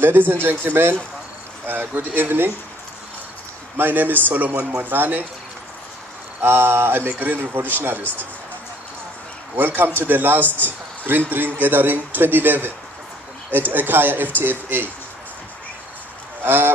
Ladies and gentlemen, good evening. My name is Solomon Mondlane. I'm a green revolutionarist. Welcome to the last Green Drink Gathering 2011 at Ekaya FTFA.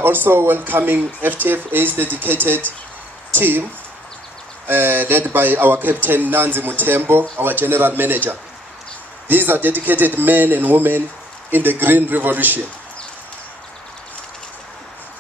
Also welcoming FTFA's dedicated team led by our Captain Nanzi Mutembo, our General Manager. These are dedicated men and women in the Green Revolution.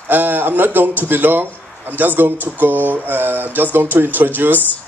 I'm not going to be long. I'm just going to introduce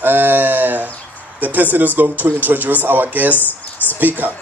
the person who's going to introduce our guest speaker.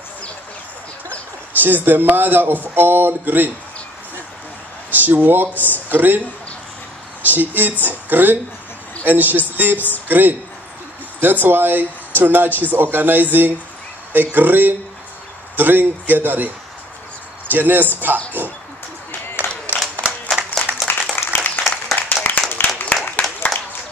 She's the mother of all green. She walks green, she eats green, and she sleeps green. That's why tonight she's organizing a green drink gathering, Janice Park.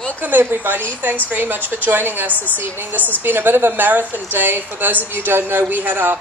Welcome everybody. Thanks very much for joining us this evening. This has been a bit of a marathon day. For those of you who don't know, we had our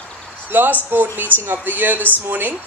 last board meeting of the year this morning.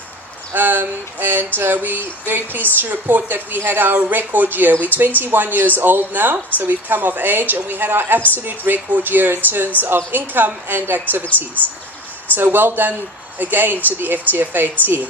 We're very pleased to report that we had our record year. We're 21 years old now, so we've come of age, and we had our absolute record year in terms of income and activities. So well done again to the FTFA team.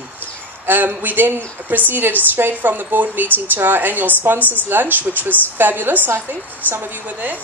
We then proceeded straight from the board meeting to our annual sponsors lunch, which was fabulous, I think. Some of you were there.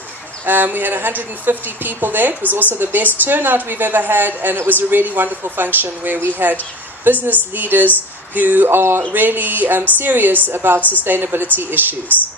We had 150 people there. It was also the best turnout we've ever had, and it was a really wonderful function where we had business leaders who are really serious about sustainability issues.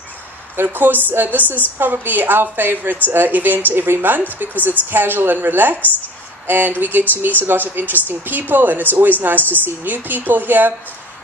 But of course, this is probably our favorite event every month because it's casual and relaxed, and we get to meet a lot of interesting people, and it's always nice to see new people here.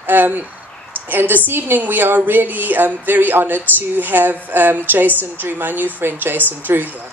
And this evening we are really very honored to have Jason Drew, my new friend Jason Drew here.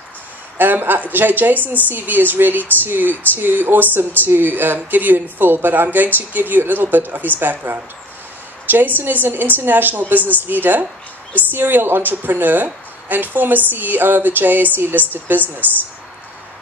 Jason's CV is really too awesome to give you in full, but I'm going to give you a little bit of his background. Jason is an international business leader, a serial entrepreneur, and former CEO of a JSE-listed business.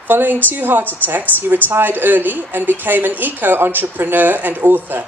Following 2 heart attacks, he retired early and became an eco-entrepreneur and author.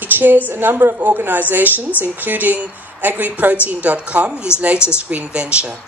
He chairs a number of organizations, including agriprotein.com, his latest green venture.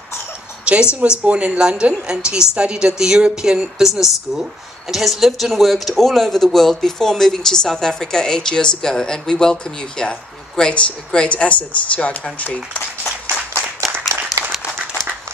Jason was born in London, and he studied at the European Business School and has lived and worked all over the world before moving to South Africa 8 years ago, and we welcome you here. You're a great asset to our country.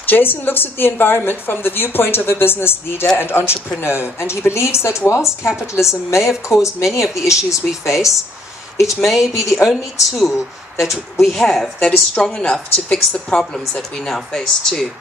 Jason looks at the environment from the viewpoint of a business leader and entrepreneur, and he believes that whilst capitalism may have caused many of the issues we face, it may be the only tool that we have that is strong enough to fix the problems that we now face too.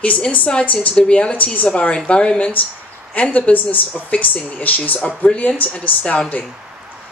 His insights into the realities of our environment and the business of fixing the issues are brilliant and astounding.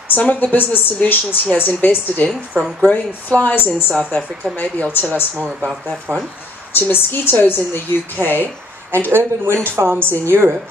Some of the business solutions he has invested in, from growing flies in South Africa, maybe he'll tell us more about that one, to mosquitoes in the UK and urban wind farms in Europe,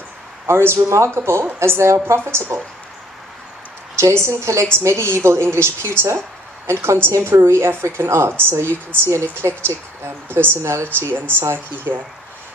are as remarkable as they are profitable. Jason collects medieval English pewter and contemporary African art, so you can see an eclectic personality and psyche here.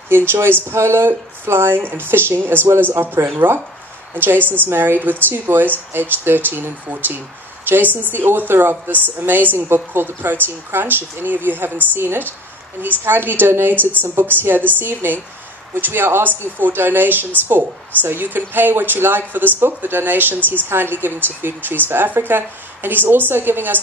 He enjoys polo, flying and fishing, as well as opera and rock, and Jason's married with 2 boys, aged 13 and 14. Jason's the author of this amazing book called The Protein Crunch, if any of you haven't seen it, and he's kindly donated some books here this evening, which we are asking for donations for. So you can pay what you like for this book. The donations he's kindly giving to Food and Trees for Africa, and he's also giving us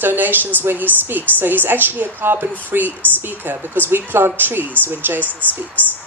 donations when he speaks. So he's actually a carbon-free speaker because we plant trees when Jason speaks.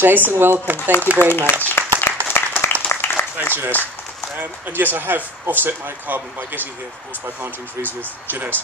Jason, welcome. Thank you very much. Thanks, Jeanette. And yes, I have offset my carbon by getting here, of course, by planting trees with Jeanette.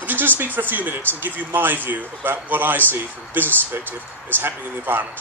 I'm just going to speak for a few minutes and give you my view about what I see from a business perspective is happening in the environment.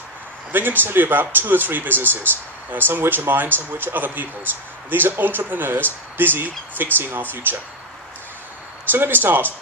I'm then going to tell you about 2 or 3 businesses, some of which are mine, some of which are other people's. And these are entrepreneurs busy fixing our future. So let me start.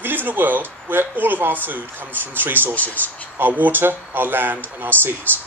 We live in a world where all of our food comes from 3 sources: our water, our land, and our seas.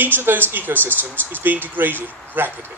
Each of those ecosystems is being degraded rapidly.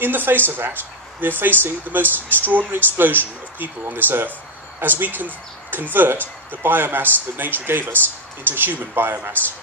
In the face of that, we are facing the most extraordinary explosion of people on this earth as we can convert the biomass that nature gave us into human biomass.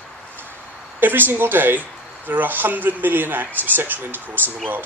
Every single day, there are 100 million acts of sexual intercourse in the world.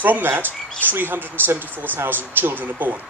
From that, 374,000 children are born.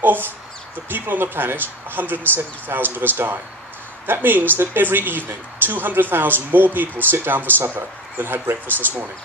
Of the people on the planet, 170,000 of us die. That means that every evening, 200,000 more people sit down for supper than had breakfast this morning.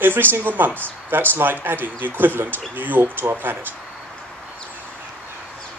Every single month, that's like adding the equivalent of New York to our planet.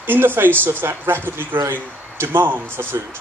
In the face of that rapidly growing demand for food,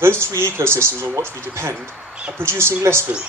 those three ecosystems on which we depend are producing less food,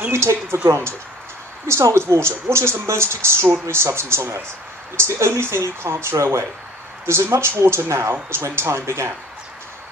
and we take them for granted. Let me start with water. Water is the most extraordinary substance on Earth. It's the only thing you can't throw away. There's as much water now as when time began.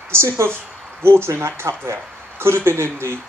The sip of water in that cup there could have been in the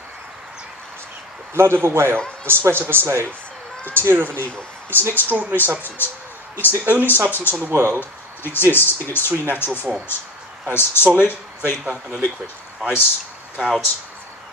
blood of a whale, the sweat of a slave, the tear of an eagle. It's an extraordinary substance. It's the only substance on the world that exists in its three natural forms, as solid, vapour and a liquid: ice, clouds,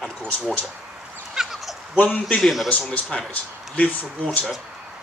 and of course water. 1 billion of us on this planet live from water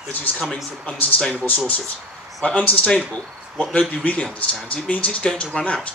that is coming from unsustainable sources. By unsustainable, what nobody really understands, it means it's going to run out.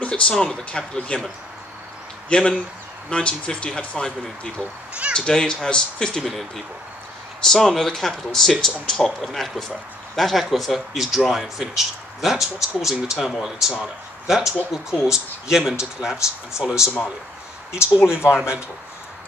Look at Sanaa, the capital of Yemen. Yemen, in 1950, had 5 million people. Today it has 50 million people. Sanaa, the capital, sits on top of an aquifer. That aquifer is dry and finished. That's what's causing the turmoil in Sanaa. That's what will cause Yemen to collapse and follow Somalia. It's all environmental.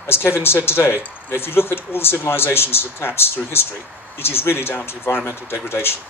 As Kevin said today, if you look at all the civilizations that have collapsed through history, it is really down to environmental degradation.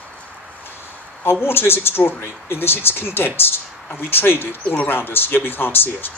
Our water is extraordinary in that it's condensed, and we trade it all around us, yet we can't see it.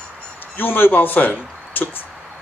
Your mobile phone took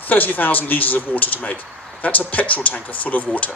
30,000 litres of water to make. That's a petrol tanker full of water.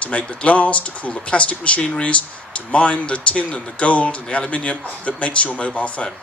To make the glass, to cool the plastic machineries, to mine the tin and the gold and the aluminium that makes your mobile phone.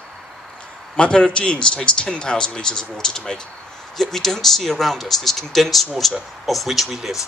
My pair of jeans takes 10,000 litres of water to make. Yet we don't see around us this condensed water of which we live.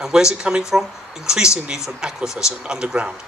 And where's it coming from? Increasingly from aquifers and underground.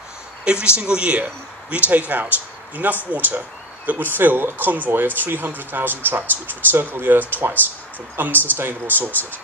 Every single year we take out enough water that would fill a convoy of 300,000 trucks which would circle the earth twice from unsustainable sources.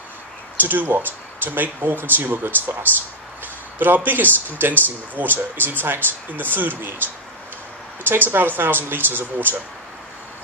To do what? To make more consumer goods for us. But our biggest condensing of water is in fact in the food we eat. It takes about 1,000 litres of water,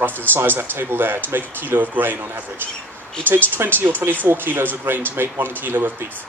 roughly the size of that table there, to make a kilo of grain on average. It takes 20 or 24 kilos of grain to make 1 kilo of beef.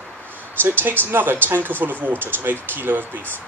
So it takes another tanker full of water to make a kilo of beef.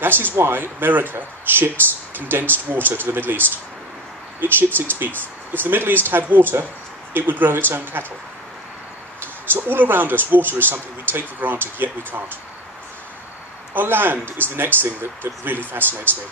That is why America ships condensed water to the Middle East. It ships its beef. If the Middle East had water, it would grow its own cattle. So all around us, water is something we take for granted, yet we can't. Our land is the next thing that really fascinates me.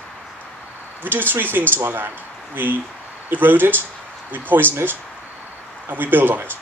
We do three things to our land. We erode it, we poison it, and we build on it.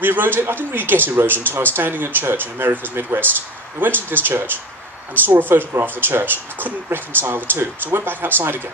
We erode it. I didn't really get erosion until I was standing in a church in America's Midwest. I went into this church and saw a photograph of the church. I couldn't reconcile the two, so I went back outside again.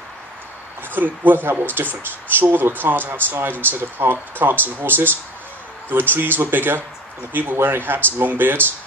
And I couldn't work out what was different. Sure, there were cars outside instead of carts and horses. The trees were bigger, and the people were wearing hats and long beards.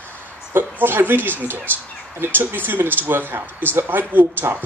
But what I really didn't get, and it took me a few minutes to work out, is that I'd walked up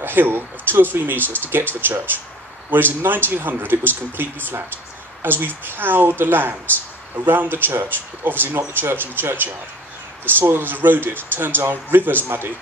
a hill of 2 or 3 metres to get to the church, whereas in 1900 it was completely flat. As we've ploughed the lands around the church, but obviously not the church and the churchyard, the soil has eroded, turns our rivers muddy,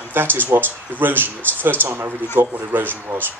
and that is what erosion, it's the first time I really got what erosion was.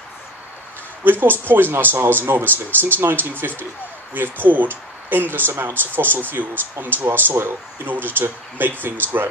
We of course poison our soils enormously. Since 1950 we have poured endless amounts of fossil fuels onto our soil in order to make things grow.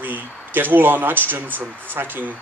We get all our nitrogen from fracking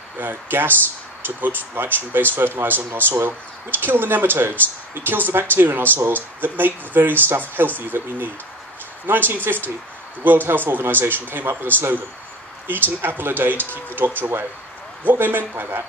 gas to put nitrogen-based fertiliser on our soil, which kill the nematodes. It kills the bacteria in our soils that make the very stuff healthy that we need. In 1950, the World Health Organization came up with a slogan: eat an apple a day to keep the doctor away. What they meant by that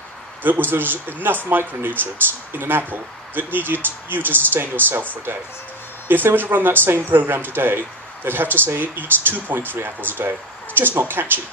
was there was enough micronutrients in an apple that needed you to sustain yourself for a day. If they were to run that same program today, they'd have to say it eats 2.3 apples a day. It's just not catchy,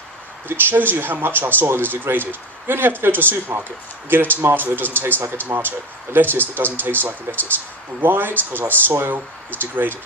but it shows you how much our soil is degraded. You only have to go to a supermarket and get a tomato that doesn't taste like a tomato, a lettuce that doesn't taste like a lettuce. And why? It's because our soil is degraded.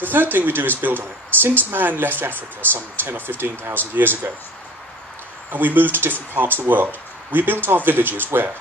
The third thing we do is build on it. Since man left Africa some 10 or 15,000 years ago, and we moved to different parts of the world, we built our villages where?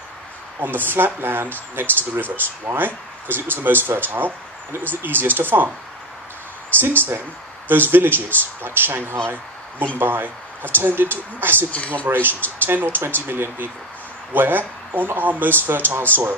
On the flat land next to the rivers. Why? Because it was the most fertile and it was the easiest to farm. Since then, those villages, like Shanghai, Mumbai, have turned into massive conglomerations of 10 or 20 million people. Where? On our most fertile soil.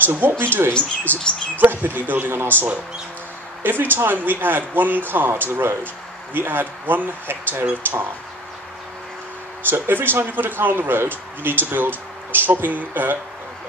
So what we're doing is rapidly building on our soil. Every time we add one car to the road, we add 1 hectare of tar. So every time you put a car on the road, you need to build a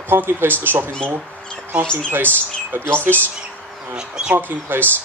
parking place at the shopping mall, a parking place at the office, a parking place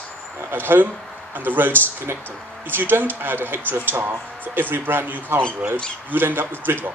at home, and the roads to connect them. If you don't add a hectare of tar for every brand new car on the road, you would end up with gridlock.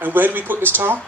And where do we put this tar?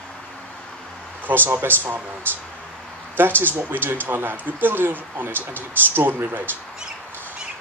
Across our best farmlands. That is what we're doing to our land. We're building on it at an extraordinary rate.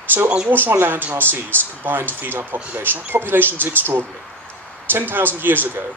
So our water, our land and our seas combine to feed our population. Our population is extraordinary. 10,000 years ago,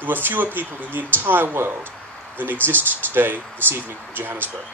there were fewer people in the entire world than exist today, this evening in Johannesburg.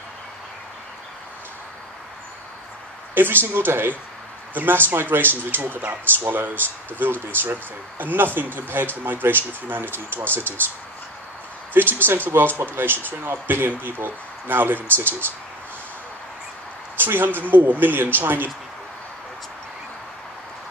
Every single day, the mass migrations we talk about, the swallows, the wildebeest, or everything, are nothing compared to the migration of humanity to our cities. 50% of the world's population, 3.5 billion people, now live in cities. 300 million Chinese people.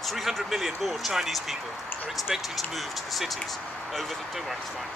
300 million more Chinese people are expected to move to the cities over the... Don't worry, it's fine.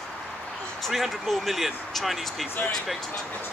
300 million more Chinese people are expected to move.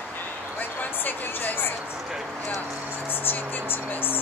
Wait 1 second, Jason. Okay. Yeah, it's too good to miss.